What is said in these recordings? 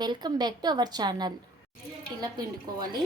Welcome back to our channel. ఇలా పిండుకోవాలి.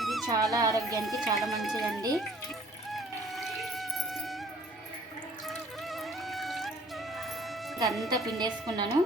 ఇది చాలా ఆరోగ్యానికి చాలా మంచిదండి. అంతా పిండేసుకున్నాను.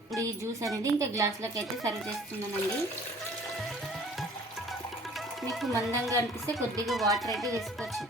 ఇప్పుడు ఈ జ్యూస్ అనేది ఇంకా గ్లాసులోకి అయితే సర్వ్ చేస్తున్నానండి. మీకు మందంగా అనిపిస్తే కొద్దిగా వాటర్ అయితే వేసుకోవచ్చు.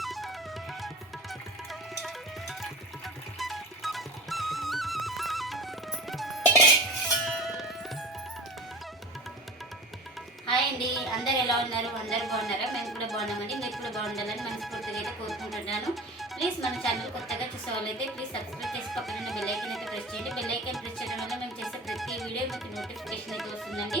హాయ్ అండి, అందరు ఎలా ఉన్నారు? అందరు బాగున్నారా? మేము కూడా బాగున్నామండి. మీరు కూడా బాగుండాలని మనస్ఫూర్తిగా అయితే కోరుకుంటున్నాను. ప్లీజ్ మన ఛానల్ కొత్తగా చూసే వాళ్ళైతే ప్లీజ్ సబ్స్క్రైబ్ చేసి పక్కన బెల్ ఐకాన్ అయితే ప్రెస్ చేయండి. బెల్ ఐకాన్ ప్రెస్ చేయడం వల్ల మేము చేసే ప్రతి వీడియో మీకు నోటిఫికేషన్ అయితే వస్తుందండి.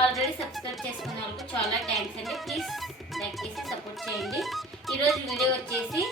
ఆల్రెడీ సబ్స్క్రైబ్ చేసుకున్న వాళ్ళకు చాలా థ్యాంక్స్ అండి. ప్లీజ్ లైక్ చేసి సపోర్ట్ చేయండి. ఈరోజు వీడియో వచ్చేసి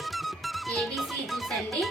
ఏబీసీ జ్యూస్ అండి.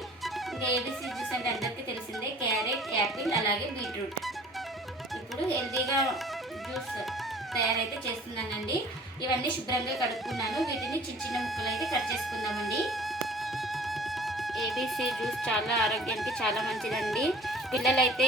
ఇంకా ఏబీసీ జ్యూస్ అంటే అందరికీ తెలిసిందే, క్యారెట్, యాపిల్ అలాగే బీట్రూట్. ఇప్పుడు హెల్తీగా జ్యూస్ తయారైతే చేస్తున్నానండి. ఇవన్నీ శుభ్రంగా కడుక్కున్నాను. వీటిని చిన్న చిన్న ముక్కలు అయితే కట్ చేసుకుందామండి. ఏబీసీ జ్యూస్ చాలా ఆరోగ్యానికి చాలా మంచిదండి. పిల్లలైతే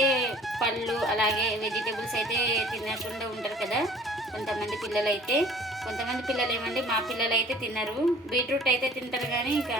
పళ్ళు అలాగే వెజిటేబుల్స్ అయితే తినకుండా ఉంటారు కదా కొంతమంది పిల్లలైతే. కొంతమంది పిల్లలు ఏమండి, మా పిల్లలు అయితే తినరు. బీట్రూట్ అయితే తింటారు కానీ ఇంకా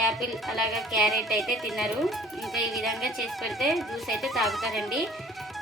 యాపిల్ అలాగే క్యారెట్ అయితే తినరు. ఇంకా ఈ విధంగా చేసి పెడితే జ్యూస్ అయితే తాగుతారండి.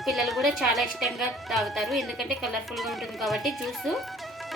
పిల్లలు కూడా చాలా ఇష్టంగా తాగుతారు, ఎందుకంటే కలర్ఫుల్గా ఉంటుంది కాబట్టి జ్యూసు.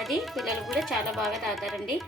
అది పిల్లలు కూడా చాలా బాగా తాగుతారండి.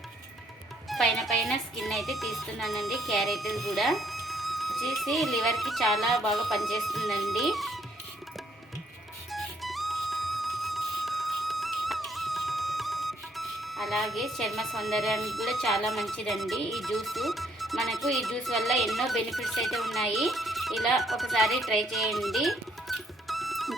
పైన స్కిన్ అయితే తీస్తున్నానండి. క్యారెట్ కూడా వచ్చేసి లివర్కి చాలా బాగా పనిచేస్తుందండి. అలాగే చర్మ సౌందర్యానికి కూడా చాలా మంచిదండి ఈ జ్యూసు. మనకు ఈ జ్యూస్ వల్ల ఎన్నో బెనిఫిట్స్ అయితే ఉన్నాయి. ఇలా ఒకసారి ట్రై చేయండి.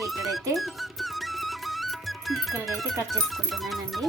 ఇక్కడైతే ముక్కలుగా అయితే కట్ చేసుకుంటున్నానండి.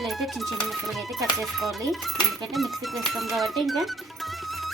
ఇలా అయితే చిన్న చిన్న ముక్కలుగా అయితే కట్ చేసుకోవాలి, ఎందుకంటే మిక్సీకి వేస్తాం కాబట్టి ఇంకా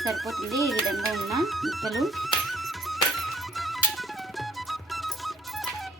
సరిపోతుంది. ఈ విధంగా ఉన్న ముక్కలు.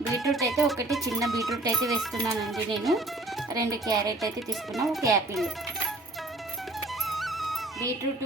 బీట్రూట్ అయితే ఒకటి చిన్న బీట్రూట్ అయితే వేస్తున్నానండి నేను. 2 క్యారెట్ అయితే తీసుకున్నా, 1 యాపిల్. బీట్రూట్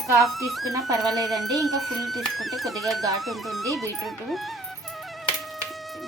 ఒక హాఫ్ తీసుకున్నా పర్వాలేదండి. ఇంకా ఫుల్ తీసుకుంటే కొద్దిగా ఘాటు ఉంటుంది. బీట్రూట్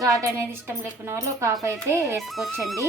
ఘాటు అనేది ఇష్టం లేకున్న వాళ్ళు ఒక హాఫ్ అయితే వేసుకోవచ్చండి.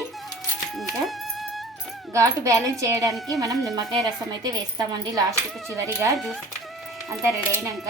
ఇంకా ఘాటు బ్యాలెన్స్ చేయడానికి మనం నిమ్మకాయ రసం అయితే వేస్తామండి లాస్ట్కు చివరిగా జ్యూస్ అంతా రెడీ అయినాక.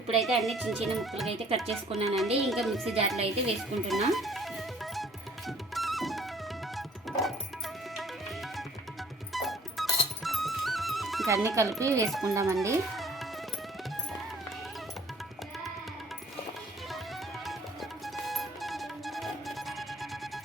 ఇప్పుడైతే అన్ని చిన్న చిన్న ముక్కలుగా అయితే కట్ చేసుకున్నానండి. ఇంకా మిక్సీ జార్లో అయితే వేసుకుంటున్నా. ఇంకా అన్నీ కలిపి వేసుకుందామండి.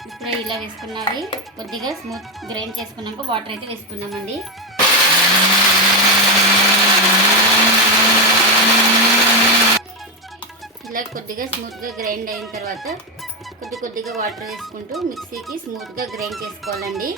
ఇప్పుడే ఇలా వేసుకున్నవి కొద్దిగా స్మూత్ గ్రైండ్ చేసుకున్నాక వాటర్ అయితే వేసుకుందామండి. ఇలా కొద్దిగా స్మూత్గా గ్రైండ్ అయిన తర్వాత కొద్దిగా వాటర్ వేసుకుంటూ మిక్సీకి స్మూత్గా గ్రైండ్ చేసుకోవాలండి.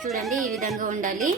చూడండి ఈ విధంగా ఉండాలి.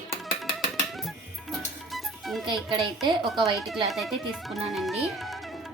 ఇంకా ఇక్కడైతే ఒక వైట్ క్లాత్ అయితే తీసుకున్నానండి.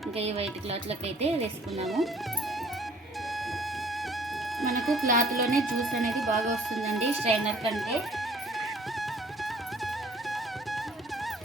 ఇంకా ఈ వైట్ క్లాత్లోకి అయితే వేసుకున్నాము. మనకు క్లాత్లోనే జ్యూస్ అనేది బాగా వస్తుందండి స్ట్రైనర్ కంటే.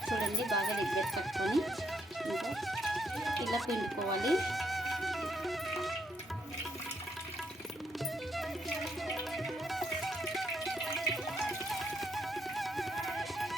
చూడండి బాగా దగ్గర కట్టుకొని ఇంకా ఇలా పిండుకోవాలి.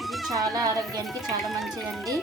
ఇది చాలా ఆరోగ్యానికి చాలా మంచిదండి.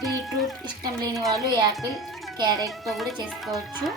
బీట్రూట్ ఇష్టం లేని వాళ్ళు యాపిల్, క్యారెట్తో కూడా చేసుకోవచ్చు.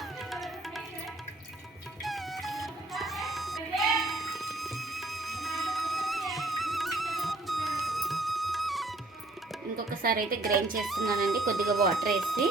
ఇంకొకసారి అయితే గ్రైండ్ చేస్తున్నానండి కొద్దిగా వాటర్ వేసి.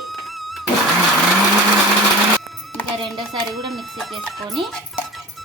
ఇంకా రెండోసారి కూడా మిక్సీకి వేసుకొని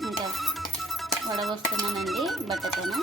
ఇంకా వడవస్తున్నానండి బట్టతోన.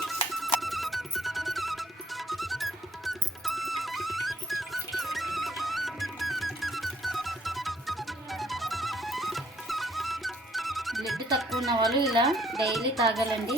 బ్లడ్ తక్కువ ఉన్న వాళ్ళు ఇలా డైలీ తాగాలండి.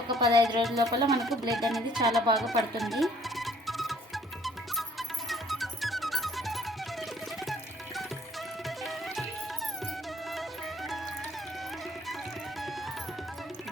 ఒక 15 రోజుల లోపల మనకు బ్లడ్ అనేది చాలా బాగా పడుతుంది.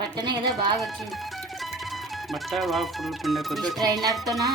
బట్టనే కదా బాగా వచ్చింది. బట్ట బాగా ఫుల్ పిండ కొద్ది ట్రైనర్తోనా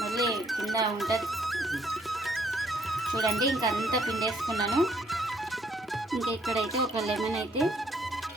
మళ్ళీ కింద ఉంటుంది చూడండి. ఇంకా అంతా పిండేసుకున్నాను. ఇంకా ఇక్కడైతే ఒక లెమన్ అయితే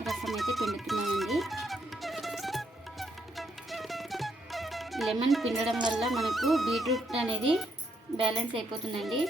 రసం అయితే పిండుతున్నానండి. లెమన్ పిండడం వల్ల మనకు బీట్రూట్ అనేది బ్యాలెన్స్ అయిపోతుందండి.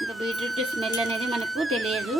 ఇంకా బీట్రూట్ స్మెల్ అనేది మనకు తెలియదు.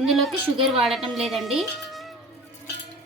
ఇందులోకి షుగర్ వాడటం లేదండి.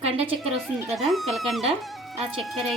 కండ చక్కెర వస్తుంది కదా, కలకండ, ఆ చక్కెర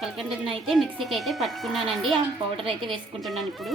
కలకండను అయితే మిక్సీకి అయితే పట్టుకున్నానండి. ఆ పౌడర్ అయితే వేసుకుంటున్నాను. ఇప్పుడు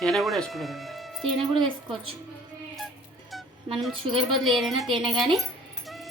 తేనె కూడా వేసుకుంటారు. తేనె కూడా వేసుకోవచ్చు. మనం షుగర్ బదులు ఏదైనా తేనె కానీ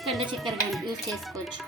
కండ చక్కెర కానీ యూజ్ చేసుకోవచ్చు.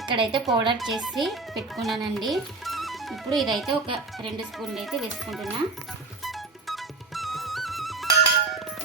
ఇక్కడైతే పౌడర్ చేసి పెట్టుకున్నానండి. ఇప్పుడు ఇదైతే ఒక 2 స్పూన్లు అయితే వేసుకుంటున్నా.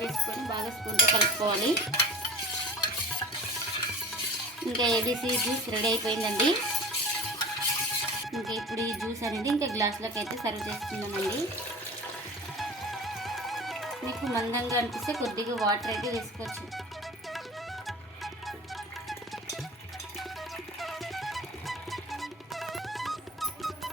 వేసుకొని బాగా స్పూన్తో కలుపుకోవాలి. ఇంకా ఏబీసీ జ్యూస్ రెడీ అయిపోయిందండి. ఇంకా ఇప్పుడు ఈ జ్యూస్ అనేది ఇంకా గ్లాసులోకి అయితే సర్వ్ చేసుకున్నామండి. మీకు మందంగా అనిపిస్తే కొద్దిగా వాటర్ అయితే వేసుకోవచ్చు.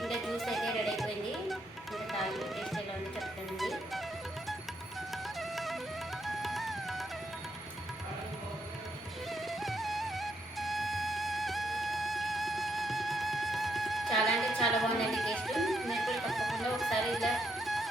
ఇంకా జ్యూస్ అయితే రెడీ అయిపోయింది. ఇంకా తాగి టేస్ట్ ఎలా ఉందో చెప్తానండి. చాలా అంటే చాలా బాగుందండి టేస్ట్. మీరు కూడా తప్పకుండా ఒకసారి ఇలా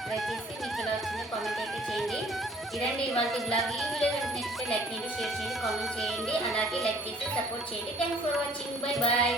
ట్రై చేసి మీకు ఎలా వచ్చిందో కామెంట్ అయితే చేయండి. ఇదండి ఇవాళ బ్లాగ్. ఈ వీడియో కనుక నచ్చితే లైక్ చేయండి, షేర్ చేయండి, కామెంట్ చేయండి, అలాగే లైక్ చేసి సపోర్ట్ చేయండి. Thanks for watching. Bye bye.